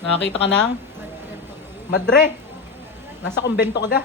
Nakakita ka ng madre. Nasa kumbento ka ga.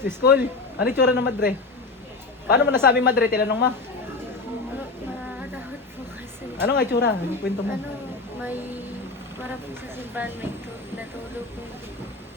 Sa school. Ano yung tsura ng madre? Paano mo nasabing madre? Tinanong mo. Matakot po kasi. Ano nga itsura? Yung kwento mo. May para po sa simbahan may natulog po.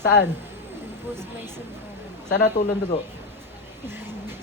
Saan? Tapos may simbahan. Saan natulong dugo?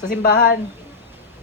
Sa simbahan.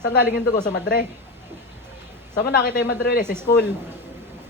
Saan galing yung dugo? Sa madre. Saan mo nakita yung madre ulit? Sa school.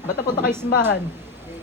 Ba't napunta kayo sa simbahan?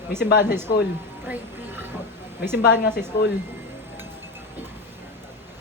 May simbahan sa school. Private. May simbahan nga sa school.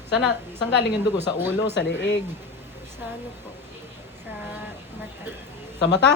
Saan galing yung dugo? Sa ulo? Sa leeg? Sa ano po? Sa mata. Sa mata?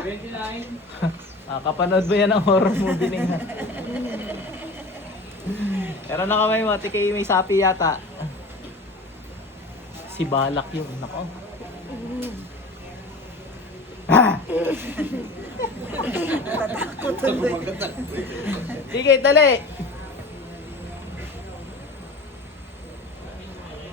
Kapanood mo yan ng horror movie na yan. Pero nakamay mo, tikay may sapi yata. Si Balak yun, nako. Sige, dali.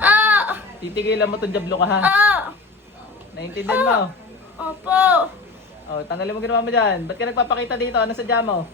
Ah! Titigilan mo itong jablo ka ha. Ah! Naintindihan mo? Opo! Oh, tanggalin mo ginawa mo dyan. Ba't ka nagpapakita dito? Ano sadya mo?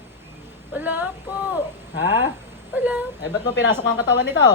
Wala po. Ha? Wala. Ay, ba't mo pinasok ang katawan nito?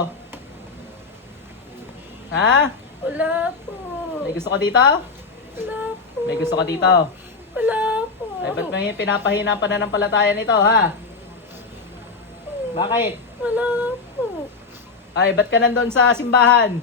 Ha? Wala po. May gusto ka dito? Wala po. May gusto ka dito? Wala po. Ay, ba't may pinapahina ang pananampalataya nito, ha? Bakit? Wala po. Ay, ba't ka nandun sa simbahan?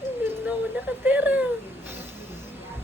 Hindi na ako nakatira.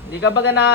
Hindi ka baga na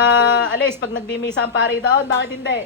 alis pag nagdimisa ang pari doon? Bakit hindi?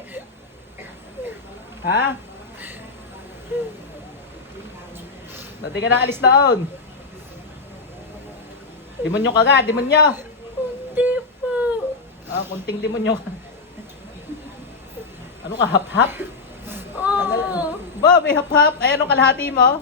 Ha? Dati ka na alis doon. Demonyo ka ga, demonyo. Hindi po. Kunting demonyo ka. Ano ka, hap-hap? Oo. Ba, may hap-hap. Ay, anong kalahati mo?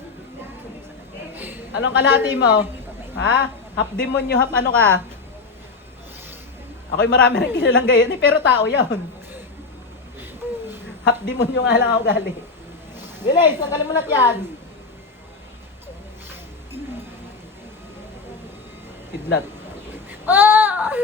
Anong kalahati mo? Ha? Hap demonyo, hap ano ka? Ako'y marami rin kilalang gayon eh, pero tao yun. Hap demonyo nga lang ako gali. Bilis, tanggalin mo na yan. Kidlat. Ah!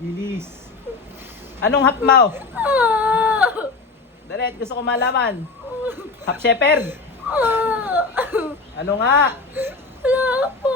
Bilis. Anong hap mo? Ah! Dali, gusto ko malaman. Hap shepherd. Ah! Ano nga? Wala po.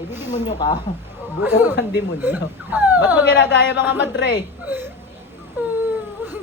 Eh di demonyo ka. Buo kang demonyo. Ba't mo ginagaya mga madre?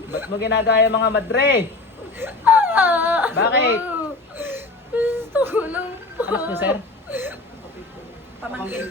Ba't mo ginagaya mga madre? Ah! Bakit? Gusto ko lang po. Anak niyo, sir? Pamangkin.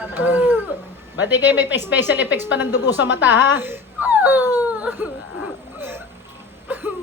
Ba't di kayo may special effects pa ng dugo sa mata, ha? Ah!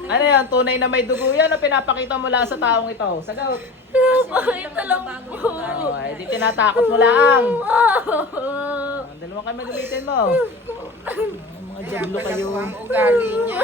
Ano yan? Tunay na may dugo yan na pinapakita mo lang sa taong ito. Sagot. Napakita lang po. Oh, eh di tinatakot mo lang. Ah! Ang dalawa kayo gamitin mo. Mga jablo kayo. Ang ugali niya.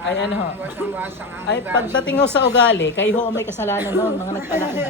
Ay, ano ho? Wasang-wasang ang Ay, ugali. pagdating ho sa ugali, kayo ho ang may kasalanan mo, mga nagpalaki.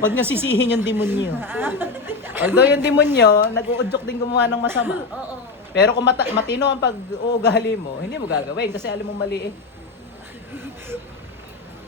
Huwag nyo sisihin yung demonyo. Although yung demonyo, nag-uudyok din gumawa ng masama. Oo. Pero kung matino ang pag-uugali mo, hindi mo gagawin kasi alam mo mali eh.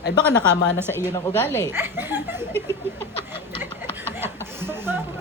Ay baka nakama na sa iyo ng ugali.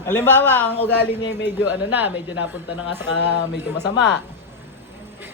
Halimbawa, ang ugali niya ay medyo medyo napunta na nga sa medyo masama.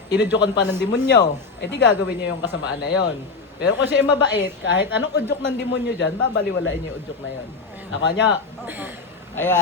Inudyokan pa ng demonyo, eh di gagawin niya yung kasamaan na yon. Pero kung siya ay mabait, kahit anong udyok ng demonyo dyan, babaliwalain niya yung udyok na yon. Nakanya. Kaya,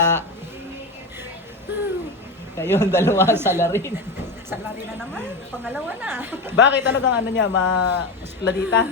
kayong dalawa salarin. Salari na naman. Pangalawa na. Bakit? Ano kang ano niya? Mas-pladita?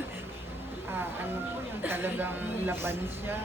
Ano po yung talagang laban siya.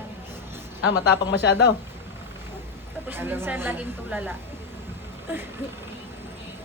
Matapang masyado. Tapos minsan laging tulala.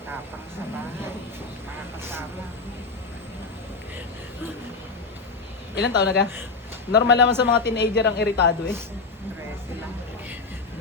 Tapang sa bahay. Mga kasama. Ilan taon na ka? Normal naman sa mga teenager ang iritado eh. 13 lang.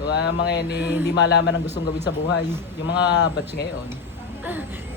Gawa ng mga yan hindi malaman ang gustong gawin sa buhay. Yung mga batch ngayon,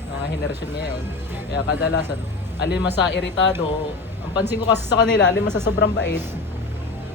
mga henerasyon ngayon. Kaya kadalasan, alin man sa iritado, ang pansin ko kasi sa kanila, alin man sa sobrang bait,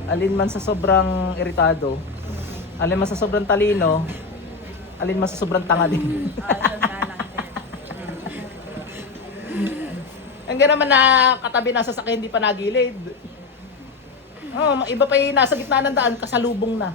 alin man sa sobrang iritado, alin man sa sobrang talino, alin man sa sobrang tanga din. Ayun na lang din. Hanggang naman nakatabi na sa sakyan, hindi pa nagilid. Iba pa yung nasa gitna ng daan, kasalubong na.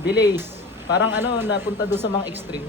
bilis. Parang ano, napunta doon sa mga extreme.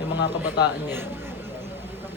Yung mga kabataan niya.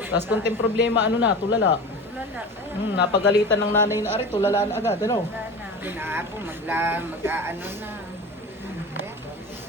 Tapos kunting problema, ano na, tulala. Lala. Ayun. Napagalitan ng nanay na ari, tulala na agad, ano? Wala na. Pinaapo, mag-ano na.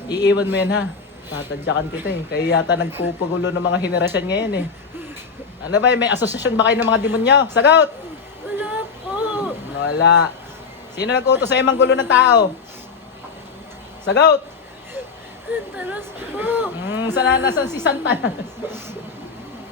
Iiwan mo yan ha. Tatadyakan kita eh. Kaya yata nagpupugulo ng mga henerasyon ngayon eh. Ano ba, may asosasyon ba kayo ng mga demonyo? Sagot! Wala po. Wala. Sino nag-utos sa'yo manggulo ng tao? Sagot! Taras po. Nasaan si Santanas?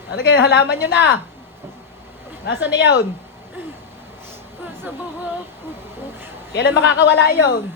Ano kayo, halaman nyo na! Nasaan na yun? Sa baba po. Kailan makakawala yun?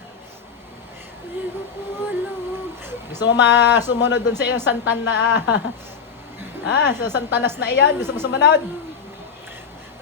Hindi ko po alam. Gusto mo masumunod dun sa iyong Santan na... sa Santanas na iyan? Gusto mo sumunod?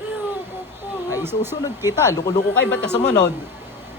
Ayoko po. Ay, isusunod kita. Luko-luko kayo, ba't ka sumunod?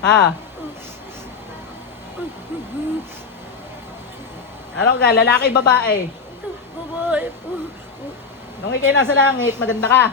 Ha? Ano ka, lalaki, babae? Babae po. Nung ikay nasa langit, maganda ka.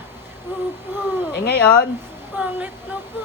Opo. Eh ngayon, Pangit na po.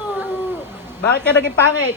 bakit ka naging pangit?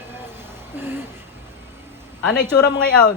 Ano itsura mo ngayon?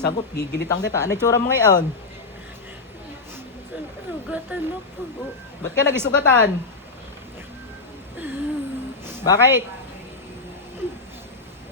Sagot, gigilitan kita. Ano itsura mo ngayon? Sugatan na po. Ba't ka nagisugatan? Bakit?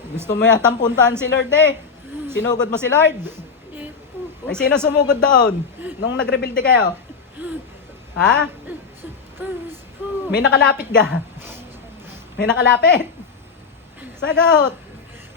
Gusto mo yatang puntahan si Lord eh. Sinugod mo si Lord. Hindi po. Ay, sino sumugod doon? Nung nag-rebuild kayo? Ha? Taras po. May nakalapit ka? May nakalapit? Sagot!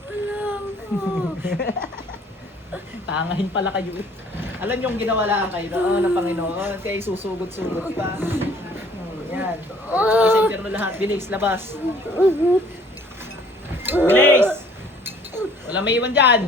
Wala po. Tangahin pala kayo eh. Alam niyo yung ginawa lang kayo noon ng Panginoon. Kaya isusugod-sugod pa. Yan. Sa impyerno lahat. Bilis, labas. Bilis! Walang may iwan dyan.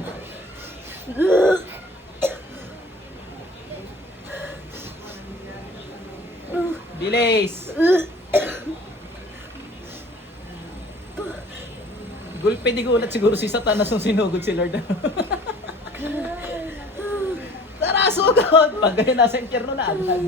Bilis! Gulpe di gulat siguro si Satanas nung sinugod si Lord. Tara, sugod! Pag ganyan nasa impyerno na agad.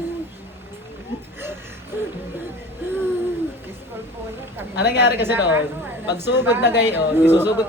Anong nangyari kasi doon? Pag sugod na gayon,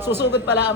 susugod pala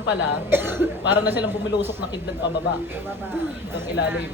para na silang pumilusok na kidlat pababa. Itong ilalim.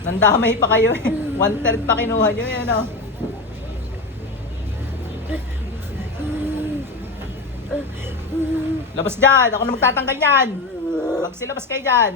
Nandamay pa kayo eh. 1/3 pa kinuha nyo eh, ano? Labas dyan! Ako na magtatanggal niyan! Magsilabas kayo dyan!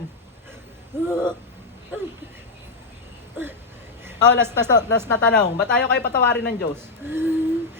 Oh, last na tanong. Ba't ayaw kayo patawarin ng Diyos?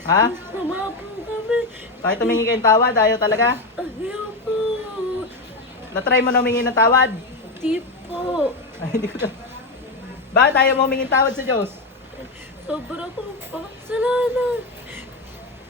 Ha? Sama po kami. Kahit humingi kayong tawad, ayaw talaga? Ayaw po. Na-try mo na humingi ng tawad? Di po. Ay, hindi ko to. Bakit ayaw mo humingi tawad sa Diyos? Sobra po kasalanan.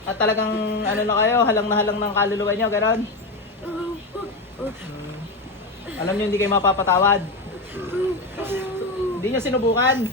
At talagang ano na kayo, halang na halang ng kaluluwa nyo, gano'n? Opo. Alam nyo hindi kayo mapapatawad. Hindi nyo sinubukan.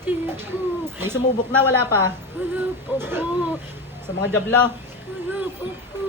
Di po. May sumubok na, wala pa. Wala po po. Sa mga jabla. Wala po po.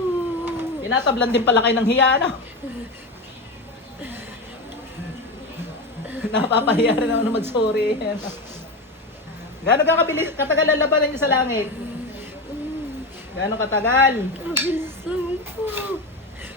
Tinatablan din pala kayo ng hiya, ano? Napapahiya rin ako na mag-sorry. Gano'n ka katagal ang labanan nyo sa langit? Gano'n katagal? Mabilis lang po.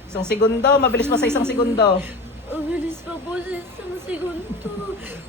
Isang segundo, mabilis pa sa isang segundo. Mabilis pa po sa isang segundo.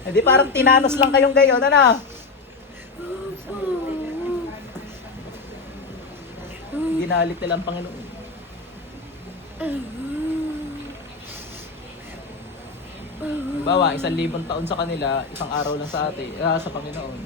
Hindi parang tinanos lang kayong gayon, ano? Opo. Ginalit nila ang Panginoon. Bawa, 1,000 taon sa kanila, isang araw lang sa sa Panginoon.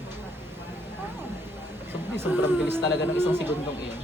Sobrang bilis talaga ng isang segundong iyon.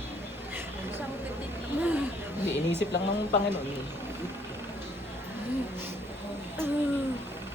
Hindi, inisip lang ng Panginoon yun.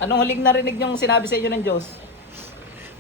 Anong huling narinig niyong sinabi sa inyo ng Diyos?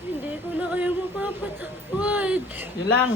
Hindi ko na kayo mapapatawad. Yun lang.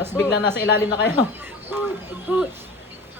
Tapos biglang nasa ilalim na kayo. Opo.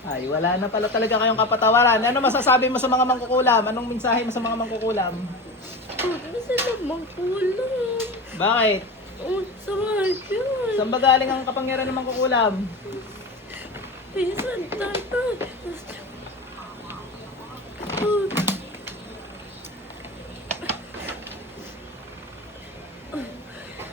Ay, wala na pala talaga kayong kapatawaran. Ano masasabi mo sa mga mangkukulam? Anong mensahe mo sa mga mangkukulam? Kasi namang kulang. Bakit? Sa mahal yun. Saan ba galing ang kapangyarihan ng mangkukulam? Pisan tatay.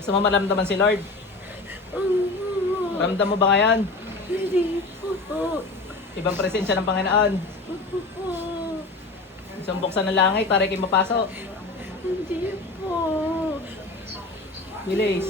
Gusto mo maramdaman si Lord? Ramdam mo ba ngayon? Hindi po. Ibang presensya ng Panginoon. Po. Isang buksan ng langit, taray kayo mapasok. Hindi po. Bilis.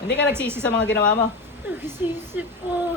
Hindi ka nagsisi sa mga ginawa mo. Nagsisi po.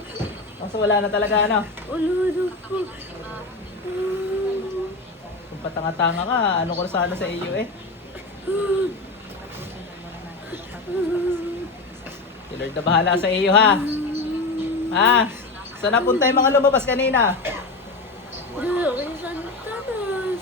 Kaso wala na talaga ano. Ano na po. Kung patanga-tanga ka, ano ko sana sa iyo eh. Si Lord na bahala sa iyo ha. Ha? Saan napunta yung mga lumabas kanina? Kay Santanas.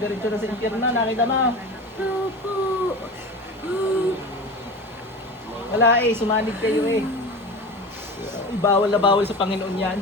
Diretso na sa impyerno, nakita mo. Opo. Wala eh, sumanid kayo eh. Bawal na bawal sa Panginoon yan.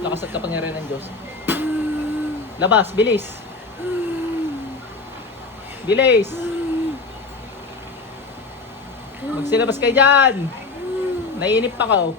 Lakas at kapangyarihan ng Diyos. Labas, bilis. Bilis. Magsilabas kayo dyan. Nainip pa ka oh.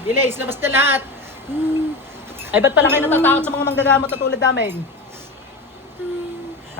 Bilis, labas na lahat. Ay, ba't pala kayo natatakot sa mga manggagamot na tulad namin?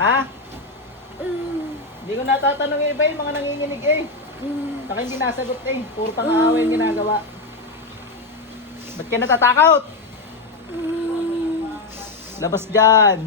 Ha? Hindi ko natatanong yung iba yung mga nanginginig eh. Saka hindi nasagot eh. Puro pang-aaway yung ginagawa. Ba't kayo natatakot? Labas dyan.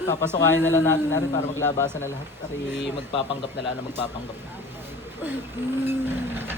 Papasokahin na lang natin na rin para maglabasan na lahat. Kasi magpapanggap na lang na magpapanggap na.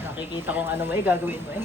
Nakikita kong ano mo eh, gagawin mo eh.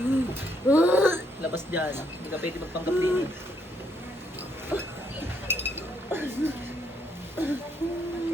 Labas dyan. Hindi ka pwede magpanggap din eh.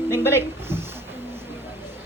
Ning, balik!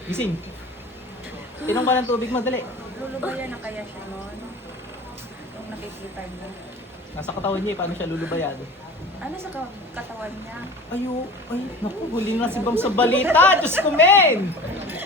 Gising! Tinong ba ng tubig mo? Dali! Lulubayan na kaya siya noon. Yung nakikita niya. Nasa katawan niya eh, paano siya lulubayan? Ano sa katawan niya? Ayo, ay, naku, huli na si Bam sa balita! Diyos ko, men!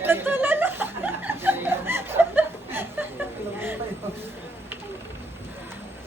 Natulala!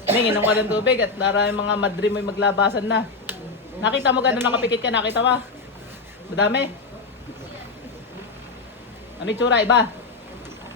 Ning, inom ka ng tubig at maraming mga madre mo maglabasan na. Nakita mo gano'n nakapikit ka? Nakita ba? Madami? Ano yung tsura? Iba?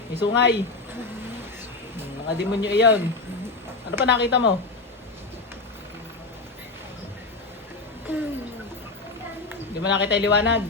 May sungay. Mga demonyo iyon. Ano pa nakita mo? Hindi mo nakita yung liwanag?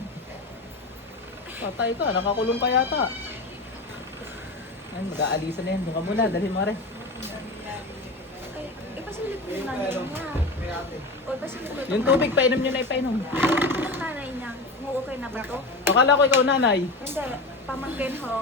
Patay ka, nakakulong ka yata. Yan, mag-aalisan na yan. Doon ka muna, dalhin mo rin. Ipasilip ko yung nanay niya. O ipasilip ko Yung tubig, painom nyo na ipainom. yung nanay niya. Okay na ba to? Akala ko ikaw nanay. Hindi. Pamangkin ho.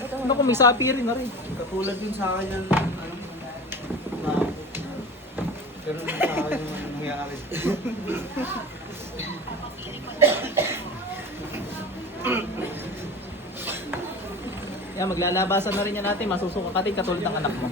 Ito ho. Naku, may sapi rin na rin. Katulad yun sa akin yan, ano, na, ganun din sa akin yung nangyayari. Yan, maglalabasan na rin yan natin. Masusuka ka din katulad ng anak mo.